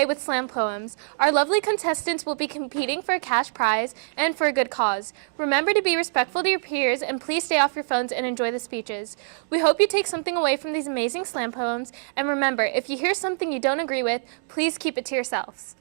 With slam poems. Our lovely contestants will be competing for a cash prize and for a good cause. Remember to be respectful to your peers and please stay off your phones and enjoy the speeches. We hope you take something away from these amazing slam poems, and remember, if you hear something you don't agree with, please keep it to yourselves.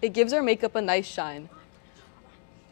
It gives our makeup a nice shine.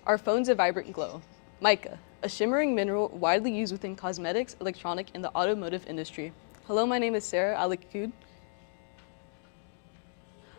Our phones a vibrant glow. Mica, a shimmering mineral widely used within cosmetics, electronic, and the automotive industry. Hello, my name is Sarah Alakud.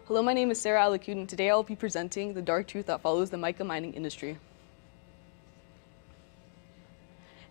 And today I will be presenting the dark truth that follows the mica mining industry.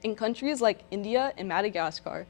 In countries like India and Madagascar,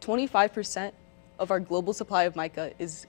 25% of our global supply of mica is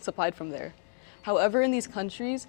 supplied from there. However, in these countries,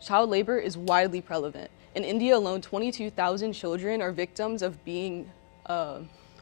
child labor is widely prevalent. In India alone, 22,000 children are victims of being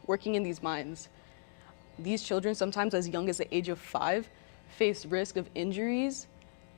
working in these mines. These children, sometimes as young as the age of 5, face risk of injuries,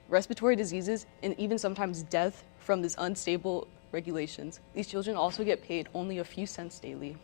respiratory diseases, and even sometimes death from these unstable regulations. These children also get paid only a few cents daily.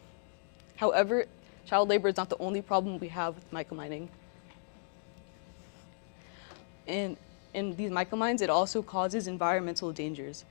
However, child labor is not the only problem we have with mica mining. In these mica mines, it also causes environmental dangers.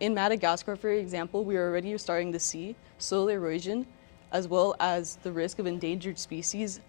In Madagascar, for example, we are already starting to see soil erosion, as well as the risk of endangered species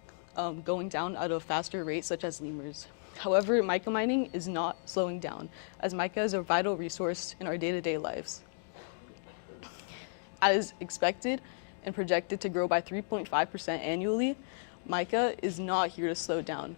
going down at a faster rate, such as lemurs. However, mica mining is not slowing down, as mica is a vital resource in our day-to-day lives. As expected and projected to grow by 3.5% annually, mica is not here to slow down,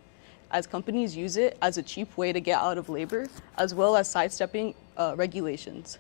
as companies use it as a cheap way to get out of labor, as well as sidestepping regulations.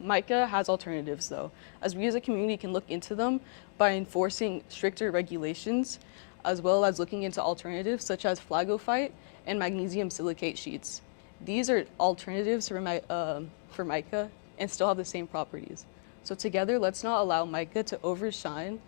Mica has alternatives though, as we as a community can look into them by enforcing stricter regulations, as well as looking into alternatives such as flagophyte and magnesium silicate sheets. These are alternatives for mica and still have the same properties. So together, let's not allow mica to overshine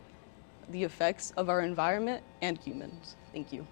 the effects of our environment and humans. Thank you.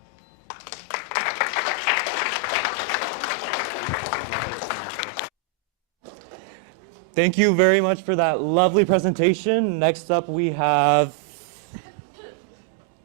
Thank you very much for that lovely presentation. Next up, we have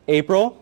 April.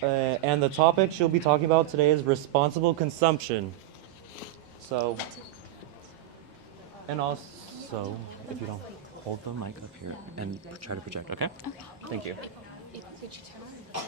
And the topic she'll be talking about today is responsible consumption. So, and also, if you don't hold the mic up here and try to project, okay? Okay. Thank you. Could you turn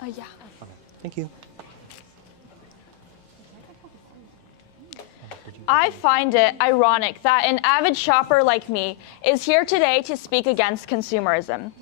on? Yeah. Okay. Thank you. I find it ironic that an avid shopper like me is here today to speak against consumerism.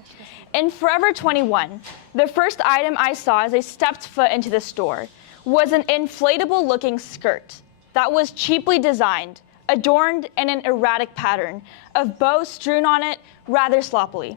In Forever 21, the first item I saw as I stepped foot into the store was an inflatable-looking skirt that was cheaply designed, adorned in an erratic pattern of bows strewn on it rather sloppily.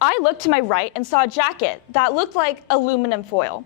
I looked to my right and saw a jacket that looked like aluminum foil.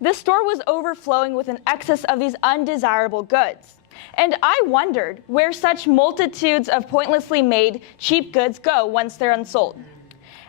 The store was overflowing with an excess of these undesirable goods. And I wondered where such multitudes of pointlessly made cheap goods go once they're unsold.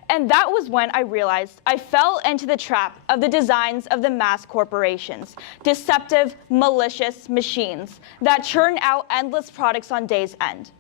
And that was when I realized I fell into the trap of the designs of the mass corporations, deceptive, malicious machines that churn out endless products on day's end.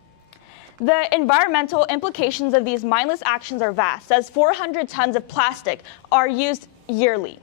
The environmental implications of these mindless actions are vast, as 400 tons of plastic are used yearly.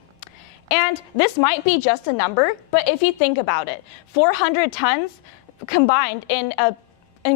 And this might be just a number, but if you think about it, 400 tons combined in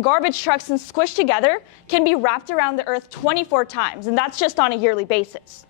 garbage trucks and squished together can be wrapped around the earth 24 times, and that's just on a yearly basis.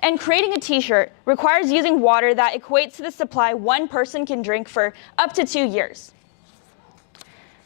And creating a t-shirt requires using water that equates to the supply one person can drink for up to 2 years.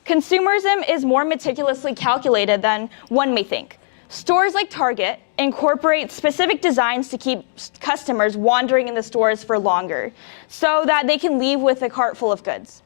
Consumerism is more meticulously calculated than one may think. Stores like Target incorporate specific designs to keep customers wandering in the stores for longer, so that they can leave with a cart full of goods.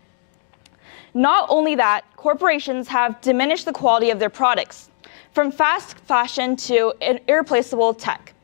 Not only that, corporations have diminished the quality of their products, from fast fashion to irreplaceable tech.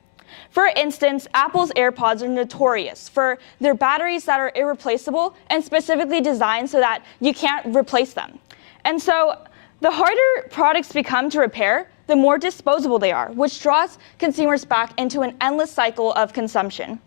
For instance, Apple's AirPods are notorious for their batteries that are irreplaceable and specifically designed so that you can't replace them. And so The harder products become to repair, the more disposable they are, which draws consumers back into an endless cycle of consumption.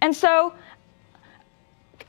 And so,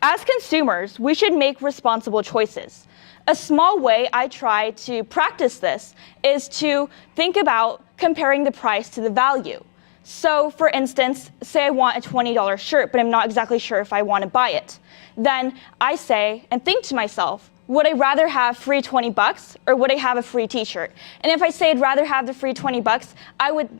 as consumers, we should make responsible choices. A small way I try to practice this is to think about comparing the price to the value. So for instance, say I want a $20 shirt, but I'm not exactly sure if I want to buy it. Then I say and think to myself, would I rather have free 20 bucks or would I have a free t-shirt? And if I say I'd rather have the free 20 bucks, I would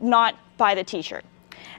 not buy the t-shirt.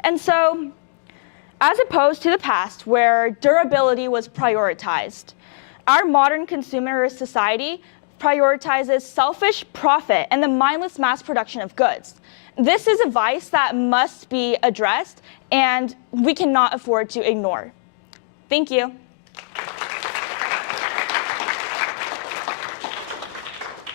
And so, as opposed to the past where durability was prioritized, our modern consumerist society prioritizes selfish profit and the mindless mass production of goods. This is a vice that must be addressed and we cannot afford to ignore. Thank you.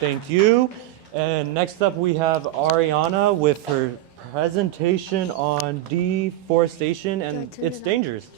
Thank you. And next up we have Ariana with her presentation on deforestation and its dangers.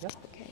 Yep. Okay.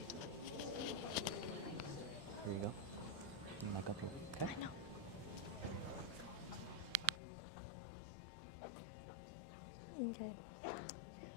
Here you go. Mic up here. Okay. I know. Okay.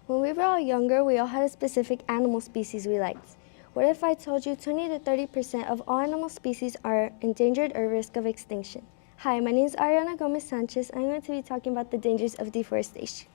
When we were all younger, we all had a specific animal species we liked. What if I told you 20 to 30% of all animal species are endangered or risk of extinction? Hi, my name is Ariana Gomez Sanchez. I'm going to be talking about the dangers of deforestation.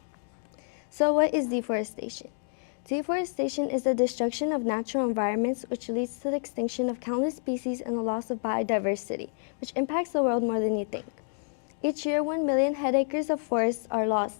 So what is deforestation? Deforestation is the destruction of natural environments, which leads to the extinction of countless species and the loss of biodiversity, which impacts the world more than you think. Each year, 1 million hectares of forests are lost,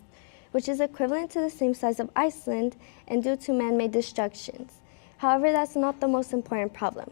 which is equivalent to the same size of Iceland, and due to man-made destructions. However, that's not the most important problem.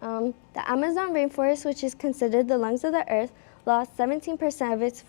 The Amazon rainforest, which is considered the lungs of the earth, lost 17% of its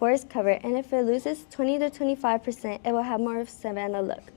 forest cover, and if it loses 20 to 25%, it will have more of savanna look.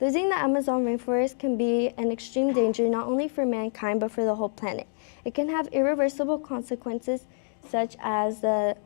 Losing the Amazon rainforest can be an extreme danger not only for mankind but for the whole planet. It can have irreversible consequences such as the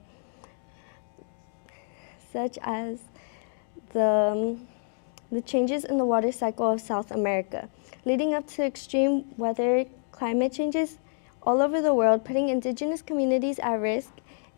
changes in the water cycle of South America, leading up to extreme weather, climate changes all over the world, putting indigenous communities at risk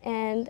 and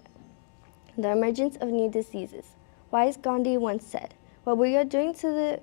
the emergence of new diseases. Wise Gandhi once said, what we are doing to the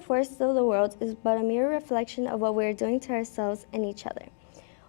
forests of the world is but a mere reflection of what we are doing to ourselves and each other.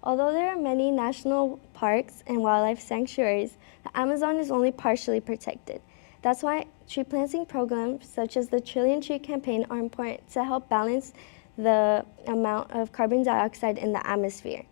Although there are many national parks and wildlife sanctuaries, the Amazon is only partially protected. That's why tree planting programs such as the Trillion Tree Campaign are important to help balance the amount of carbon dioxide in the atmosphere.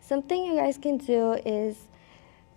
Something you guys can do is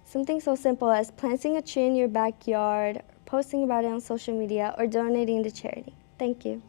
something so simple as planting a tree in your backyard, posting about it on social media, or donating to charity. Thank you.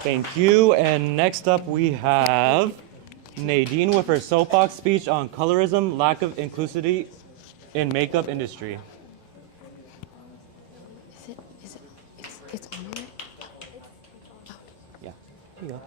Thank you. And next up we have Nadine with her soapbox speech on colorism, lack of inclusivity in makeup industry. It's on there? Yeah. Here you go.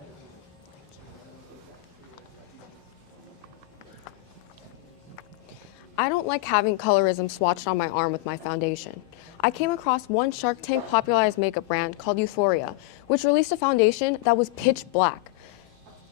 I don't like having colorism swatched on my arm with my foundation. I came across one Shark Tank popularized makeup brand called Euphoria, which released a foundation that was pitch black.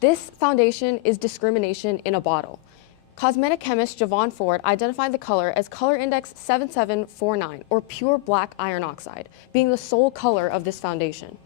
This foundation is discrimination in a bottle. Cosmetic chemist Javon Ford identified the color as color index 7749, or pure black iron oxide, being the sole color of this foundation.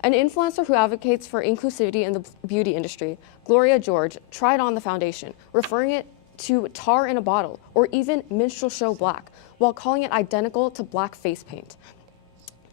An influencer who advocates for inclusivity in the beauty industry, Gloria George, tried on the foundation, referring it to tar in a bottle, or even minstrel show black, while calling it identical to black face paint.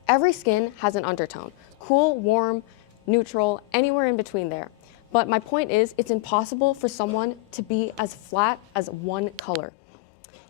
Every skin has an undertone, cool, warm, neutral, anywhere in between there. But my point is, it's impossible for someone to be as flat as one color.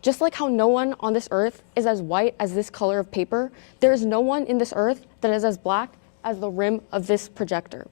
Just like how no one on this earth is as white as this color of paper, there is no one in this earth that is as black as the rim of this projector.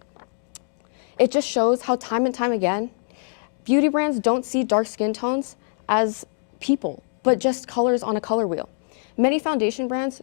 It just shows how time and time again, beauty brands don't see dark skin tones as people, but just colors on a color wheel. Many foundation brands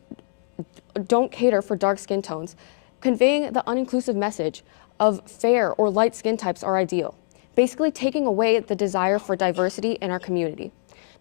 don't cater for dark skin tones, conveying the uninclusive message of fair or light skin types are ideal, basically taking away the desire for diversity in our community.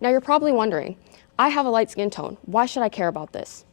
Now you're probably wondering, I have a light skin tone, why should I care about this?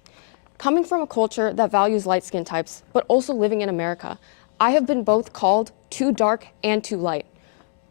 Coming from a culture that values light skin types, but also living in America, I have been both called too dark and too light.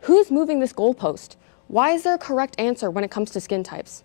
Who's moving this goalpost? Why is there a correct answer when it comes to skin types?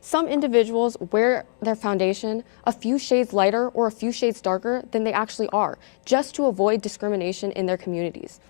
Some individuals wear their foundation a few shades lighter or a few shades darker than they actually are, just to avoid discrimination in their communities.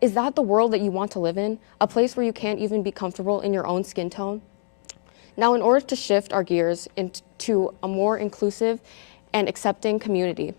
Is that the world that you want to live in? A place where you can't even be comfortable in your own skin tone? Now, in order to shift our gears into a more inclusive and accepting community,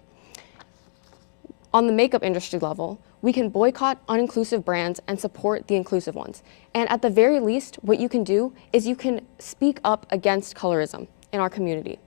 on the makeup industry level, we can boycott uninclusive brands and support the inclusive ones. And at the very least, what you can do is you can speak up against colorism in our community.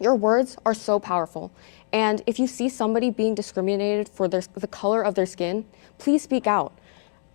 Your words are so powerful. And if you see somebody being discriminated for the color of their skin, please speak out.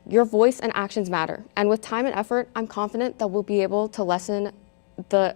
Your voice and actions matter. And with time and effort, I'm confident that we'll be able to lessen the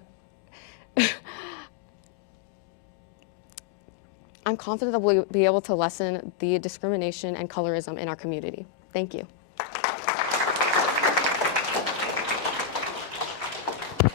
I'm confident that we'll be able to lessen the discrimination and colorism in our community. Thank you.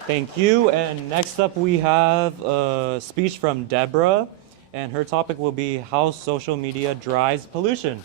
Thank you. And next up, we have a speech from Deborah, and her topic will be how social media drives pollution.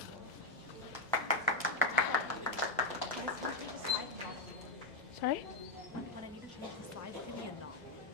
Sorry?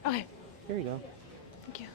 Okay. Here you go. Thank you.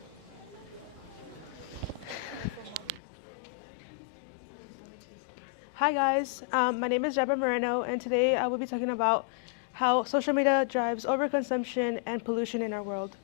Hi guys, my name is Deborah Moreno, and today I will be talking about how social media drives overconsumption and pollution in our world.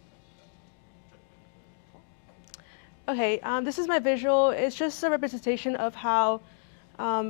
Okay, this is my visual. It's just a representation of how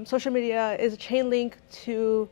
social media is a chain link to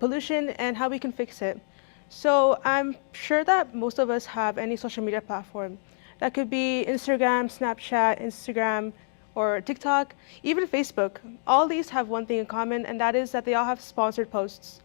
pollution and how we can fix it. So I'm sure that most of us have any social media platform. That could be Instagram, Snapchat, or TikTok, even Facebook. All these have one thing in common, and that is that they all have sponsored posts.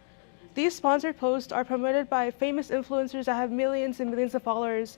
These sponsored posts are promoted by famous influencers that have millions and millions of followers,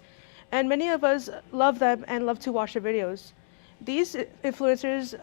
and many of us love them and love to watch their videos. These influencers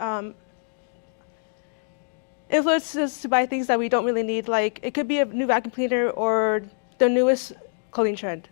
influence us to buy things that we don't really need, like it could be a new vacuum cleaner or the newest clothing trend.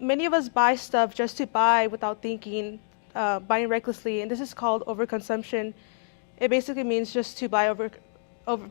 Many of us buy stuff just to buy without thinking, buying recklessly, and this is called overconsumption. It basically means just to buy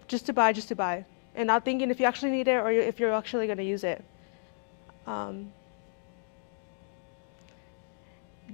just to buy, and not thinking if you actually need it or if you're actually going to use it.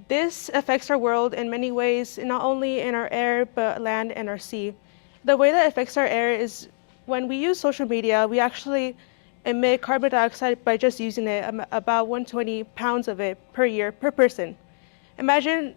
This affects our world in many ways, not only in our air, but land and our sea. The way that it affects our air is when we use social media, we actually emit carbon dioxide by just using it, about 120 pounds of it per year per person. Imagine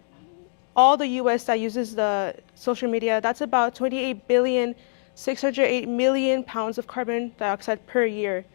all the US that uses the social media, that's about 28,608,000,000 pounds of carbon dioxide per year.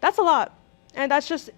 That's a lot. And that's just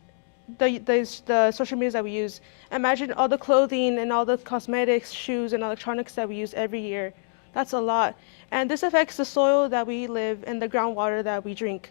the social media that we use. Imagine all the clothing and all the cosmetics, shoes, and electronics that we use every year. That's a lot. And this affects the soil that we live and the groundwater that we drink.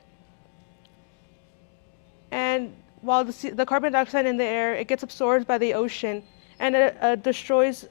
And while the carbon dioxide in the air, it gets absorbed by the ocean, and it destroys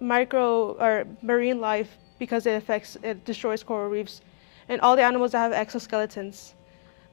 marine life because it destroys coral reefs and all the animals that have exoskeletons.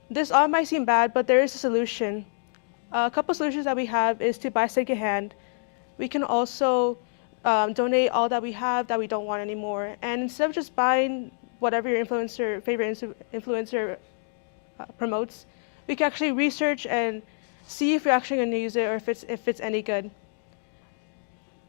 This all might seem bad, but there is a solution. A couple solutions that we have is to buy secondhand. We can also donate all that we have that we don't want anymore. And instead of just buying whatever your favorite influencer promotes, we can actually research and see if you're actually going to use it or if it's any good.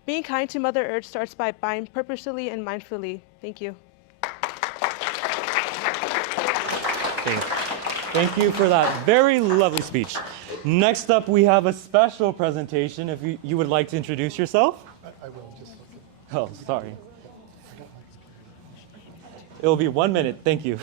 Being kind to Mother Earth starts by buying purposefully and mindfully. Thank you. Thank you for that very lovely speech. Next up, we have a special presentation. If you would like to introduce yourself. I will just look at. Oh, sorry. It will be 1 minute. Thank you.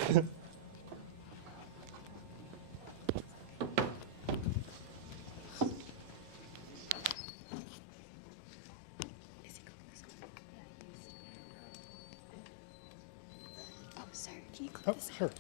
Oh, sure.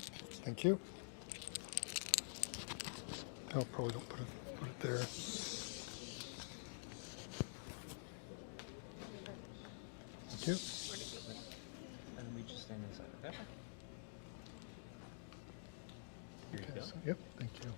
Thank you. Oh, probably don't put it there. Thank you. Okay, so, yep, thank you.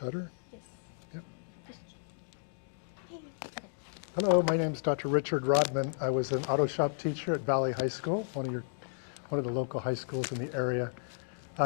shutter? Yep. Hello, my name is Dr. Richard Rodman. I was an auto shop teacher at Valley High School, one of the local high schools in the area,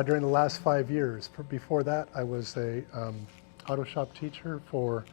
during the last 5 years. Before that, I was a auto shop teacher for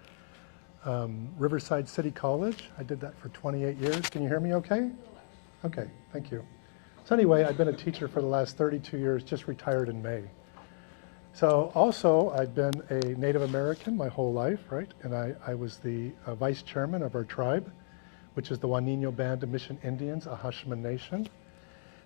Riverside City College. I did that for 28 years. Can you hear me okay? Okay, thank you. So anyway, I've been a teacher for the last 32 years, just retired in May. So also, I've been a Native American my whole life, right? And I was the vice chairman of our tribe, which is the Juaneño Band of Mission Indians, a Hashman Nation.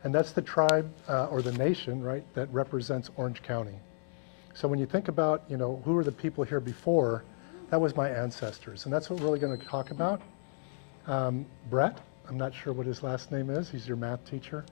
And that's the tribe, or the nation, right, that represents Orange County. So when you think about, you know, who were the people here before, that was my ancestors. And that's what we're really going to talk about. Brett, I'm not sure what his last name is. He's your math teacher.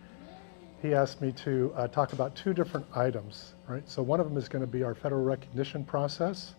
He asked me to talk about 2 different items, right? So one of them is going to be our federal recognition process.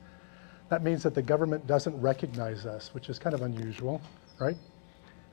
That means that the government doesn't recognize us, which is kind of unusual, right?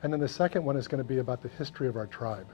And then the second one is going to be about the history of our tribe.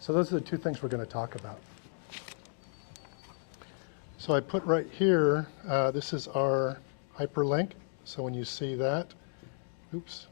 So those are the 2 things we're going to talk about. So I put right here, this is our hyperlink. So when you see that, oops.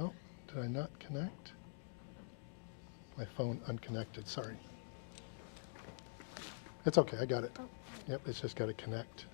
Oh, did I not connect? My phone unconnected, sorry. It's okay, I got it. Yep, it's just got to connect.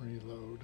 Reload.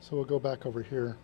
So we'll go back over here.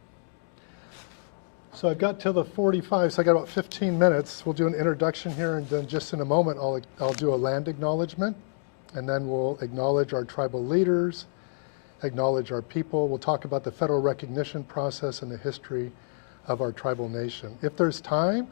So I've got till the 45, so I got about 15 minutes. We'll do an introduction here, and then just in a moment, I'll do a land acknowledgement, and then we'll acknowledge our tribal leaders, acknowledge our people. We'll talk about the federal recognition process and the history of our tribal nation. If there's time,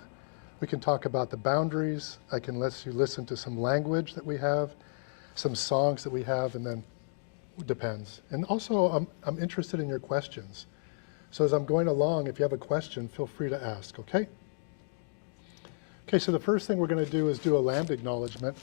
we can talk about the boundaries. I can let you listen to some language that we have, some songs that we have, and then it depends. And also, I'm interested in your questions. So as I'm going along, if you have a question, feel free to ask, okay? Okay, so the first thing we're going to do is do a land acknowledgement.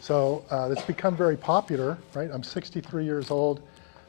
So it's become very popular, right? I'm 63 years old.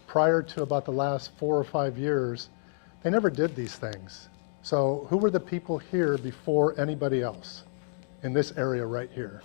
Prior to about the last 4 or 5 years, they never did these things. So who were the people here before anybody else in this area right here?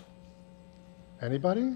Anybody?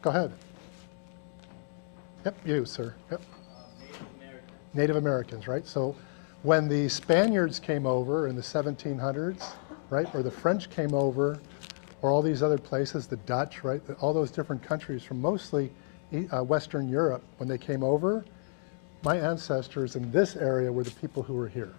Go ahead. Yep, you, sir. Yep. Native Americans, right? So when the Spaniards came over in the 1700s, right, or the French came over, or all these other places, the Dutch, right, all those different countries from mostly Western Europe, when they came over, my ancestors in this area were the people who were here.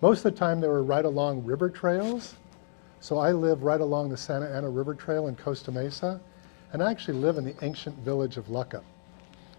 Most of the time they were right along river trails. So I live right along the Santa Ana River Trail in Costa Mesa, and I actually live in the ancient village of Luckup.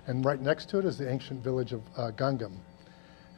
And right next to it is the ancient village of Gungam.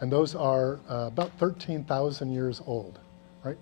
And those are about 13,000 years old, right?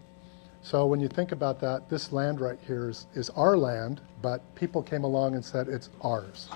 So when you think about that, this land right here is our land, but people came along and said it's ours,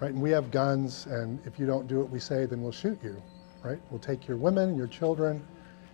right? And we have guns, and if you don't do what we say, then we'll shoot you, right? We'll take your women, your children,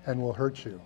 and we'll hurt you.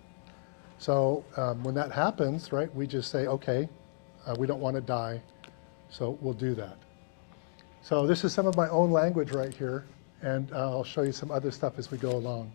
So when that happens, right, we just say, okay, we don't want to die, so we'll do that. So this is some of my own language right here, and I'll show you some other stuff as we go along.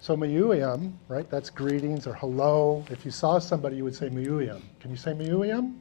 So Miyuyam, right, that's greetings or hello. If you saw somebody, you would say Miyuyam. Can you say Miyuyam?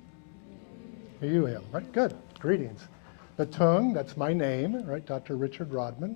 Miyuyam, right, good, greetings. Natung, that's my name, right, Dr. Richard Rodman.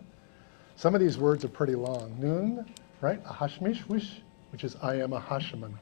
Some of these words are pretty long. Noon, right, Ahashmish, which is I am a Hashman.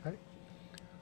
Okay?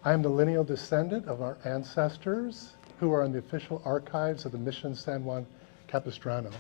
I am the lineal descendant of our ancestors who are in the official archives of the Mission San Juan Capistrano.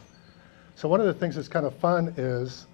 So one of the things that's kind of fun is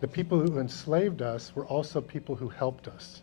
the people who enslaved us were also people who helped us.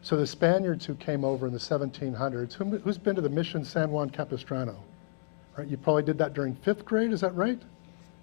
So the Spaniards who came over in the 1700s, who's been to the Mission San Juan Capistrano? Right, you probably did that during 5th grade, is that right?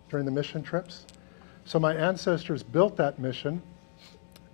During the mission trips? So my ancestors built that mission,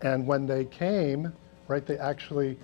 and when they came, right, they actually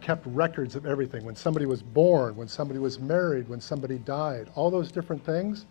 kept records of everything. When somebody was born, when somebody was married, when somebody died, all those different things,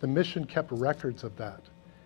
the mission kept records of that.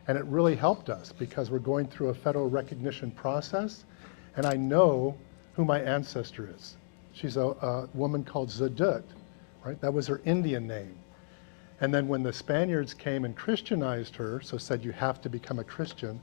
And it really helped us because we're going through a federal recognition process, and I know who my ancestor is. She's a woman called Zadut, right? That was her Indian name. And then when the Spaniards came and Christianized her, so said you have to become a Christian,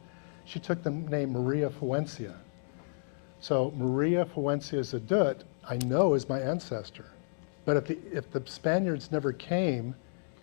she took the name Maria Fuencia. So Maria Fuencia Zadut, I know, is my ancestor. But if the Spaniards never came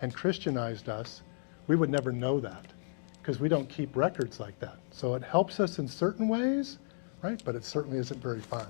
and Christianized us, we would never know that, because we don't keep records like that. So it helps us in certain ways, right? But it certainly isn't very fun.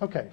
Okay,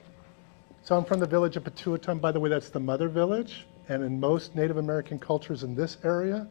so I'm from the village of Patuatum. By the way, that's the mother village. And in most Native American cultures in this area,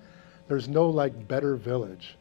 there's no like better village.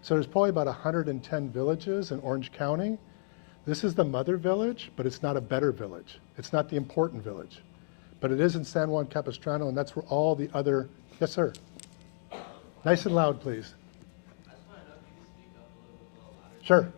So there's probably about 110 villages in Orange County. This is the mother village, but it's not a better village. It's not the important village. But it is in San Juan Capistrano, and that's where all the other, yes, sir. Nice and loud, please. Sure.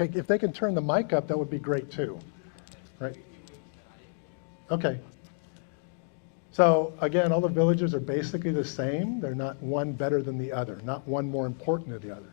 Okay, if they can turn the mic up, that would be great too. Right? Okay. So again, all the villages are basically the same. They're not one better than the other, not one more important than the other.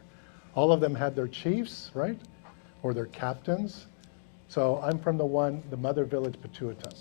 All of them had their chiefs, right? Or their captains. So I'm from the mother village, Patuatum.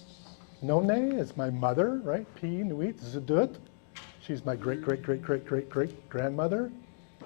None is my mother, right? P. Nuit Zadut. She's my great-great-great-great-great-grandmother,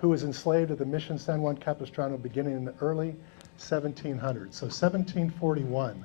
who was enslaved at the Mission San Juan Capistrano beginning in the early 1700s. So 1741,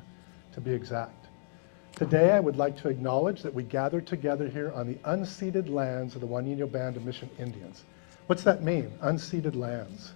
to be exact. Today, I would like to acknowledge that we gather together here on the unceded lands of the Juanino Band of Mission Indians. What's that mean, unceded lands?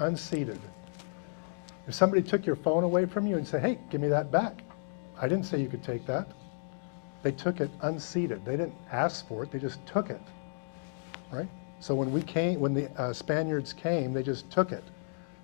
Unceded. If somebody took your phone away from you and said, hey, give me that back, I didn't say you could take that. They took it unceded. They didn't ask for it, they just took it, right? So when the Spaniards came, they just took it.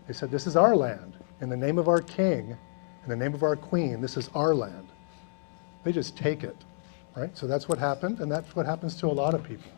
They said, this is our land. In the name of our king, in the name of our queen, this is our land. They just take it, right? So that's what happened, and that's what happens to a lot of people.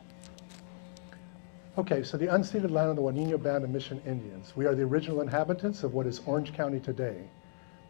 Okay, so the unceded land of the Juanino Band of Mission Indians. We are the original inhabitants of what is Orange County today.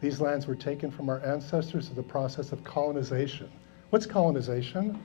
These lands were taken from our ancestors through the process of colonization. What's colonization?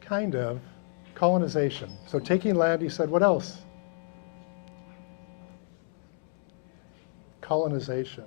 Kind of. Colonization. So taking land, he said, what else? Colonization.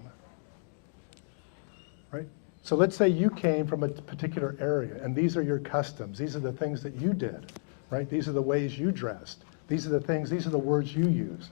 Right? So let's say you came from a particular area, and these are your customs. These are the things that you did, right? These are the ways you dressed. These are the things, these are the words you used.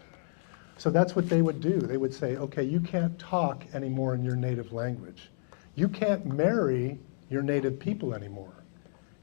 So that's what they would do. They would say, okay, you can't talk anymore in your native language. You can't marry your native people anymore.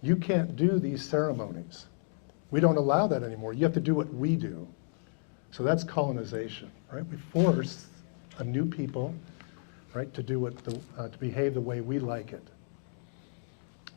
You can't do these ceremonies. We don't allow that anymore. You have to do what we do. So that's colonization, right? We force a new people, right, to do to behave the way we like it.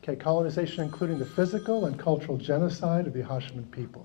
Okay, colonization including the physical and cultural genocide of the Hashman people.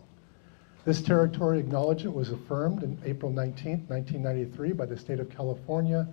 This territory acknowledgement was affirmed in April 19, 1993 by the state of California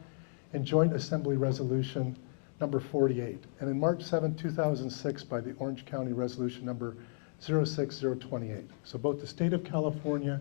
in Joint Assembly Resolution number 48, and in March 7, 2006 by the Orange County Resolution number 06028. So both the state of California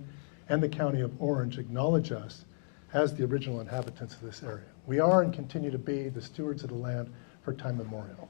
and the county of Orange acknowledge us as the original inhabitants of this area. We are and continue to be the stewards of the land for time immemorial.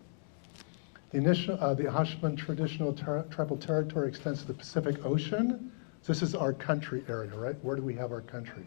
The Hashman traditional tribal territory extends to the Pacific Ocean. So this is our country area, right? Where do we have our country?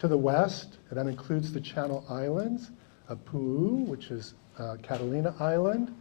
To the west, that includes the Channel Islands of Puu, which is Catalina Island.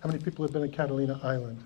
How many people have been to Catalina Island?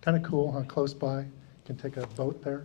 Kind of cool, huh? Close by. You can take a boat there.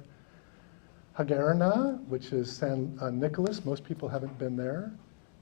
Hagerna, which is San Nicolas. Most people haven't been there.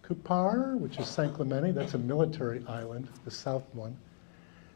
Cupar, which is San Clemente. That's a military island, the south one.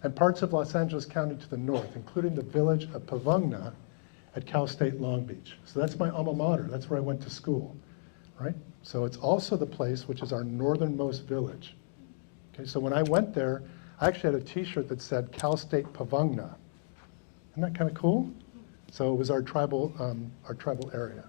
And parts of Los Angeles County to the north, including the village of Pavungna at Cal State Long Beach. So that's my alma mater. That's where I went to school, right? So it's also the place which is our northernmost village. Okay, so when I went there, I actually had a T-shirt that said Cal State Pavungna. Isn't that kind of cool? So it was our tribal area.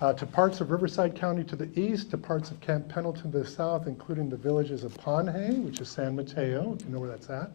To parts of Riverside County to the east, to parts of Camp Pendleton to the south, including the villages of Panhe, which is San Mateo, if you know where that's at,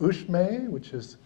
Uxme, which is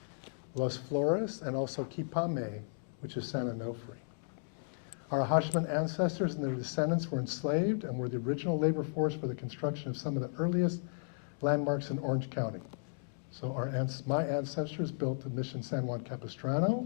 Los Flores, and also Quipame, which is San Onofre. Our Hashman ancestors and their descendants were enslaved and were the original labor force for the construction of some of the earliest landmarks in Orange County. So my ancestors built the Mission San Juan Capistrano,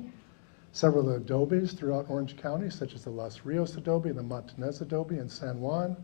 several of the adobes throughout Orange County, such as the Los Rios adobe and the Montanez adobe in San Juan,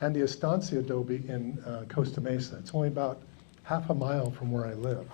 and the Estancia Adobe in Costa Mesa. It's only about half a mile from where I live.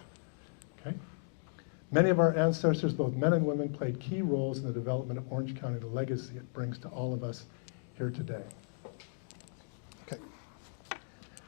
Okay? Many of our ancestors, both men and women, played key roles in the development of Orange County, the legacy it brings to all of us here today. Okay.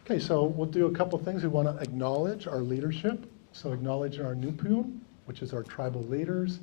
Okay, so we'll do a couple things. We want to acknowledge our leadership. So acknowledge our Nupun, which is our tribal leaders.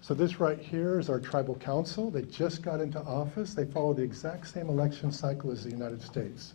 So this right here is our tribal council. They just got into office. They follow the exact same election cycle as the United States.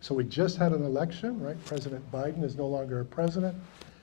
So we just had an election, right? President Biden is no longer our president,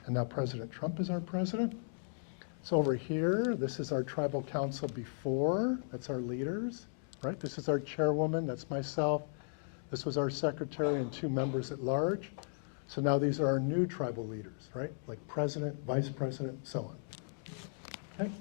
and now President Trump is our president. So over here, this is our tribal council before. That's our leaders, right? This is our chairwoman. That's myself. This was our secretary and 2 members at large. So now these are our new tribal leaders, right? Like president, vice president, so on. Okay.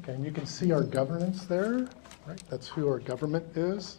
Okay, and you can see our governance there, right? That's who our government is.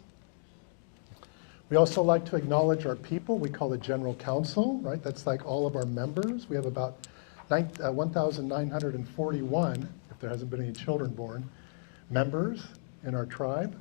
We also like to acknowledge our people. We call it General Council, right? That's like all of our members. We have about 1,941, if there hasn't been any children born, members in our tribe.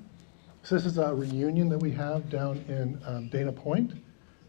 So this is a reunion that we have down in Dana Point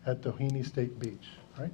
at Doheny State Beach, right?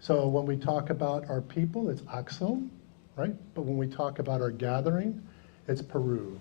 So when we talk about our people, it's Axum, right? But when we talk about our gathering, it's Peru,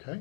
okay?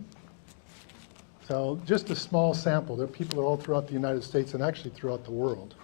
So just a small sample. There are people all throughout the United States and actually throughout the world.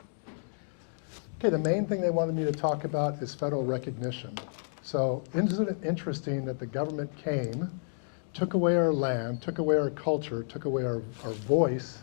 Okay, the main thing they wanted me to talk about is federal recognition. So isn't it interesting that the government came, took away our land, took away our culture, took away our voice,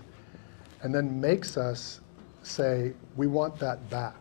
and then makes us say, we want that back.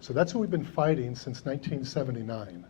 So that's what we've been fighting since 1979.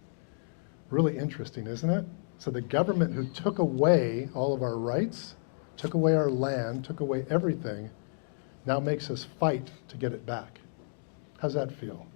Really interesting, isn't it? So the government who took away all of our rights, took away our land, took away everything, now makes us fight to get it back. How's that feel?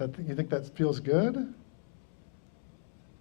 You think that feels good?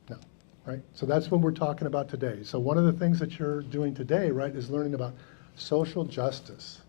No, right? So that's what we're talking about today. So one of the things that you're doing today, right, is learning about social justice.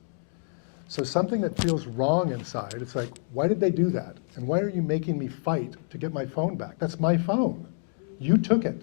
So something that feels wrong inside, it's like, why did they do that? And why are you making me fight to get my phone back? That's my phone. You took it.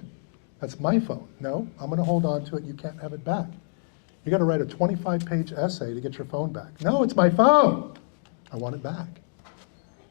That's my phone. No, I'm going to hold on to it. You can't have it back. You got to write a 25-page essay to get your phone back. No, it's my phone. I want it back.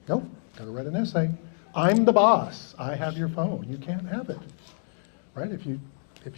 Nope, got to write an essay. I'm the boss. I have your phone. You can't have it. Right? If you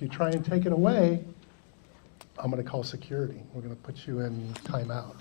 try and take it away, I'm going to call security. We're going to put you in timeout.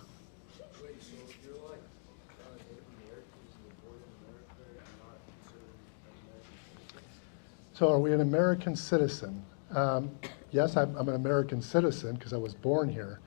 So are we an American citizen? Yes, I'm an American citizen because I was born here,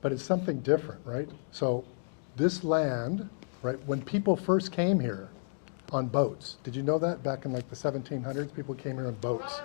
but it's something different, right? So this land, right, when people first came here on boats, did you know that back in like the 1700s, people came here on boats,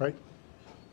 right?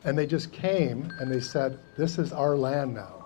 And they just came and they said, this is our land now.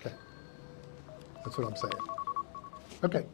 Okay, that's what I'm saying. Okay,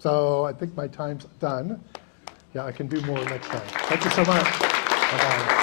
so I think my time's done. Yeah, I can do more next time. Thank you so much. Bye-bye.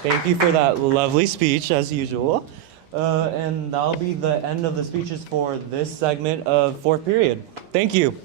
Thank you for that lovely speech, as usual. And that'll be the end of the speeches for this segment of fourth period. Thank you.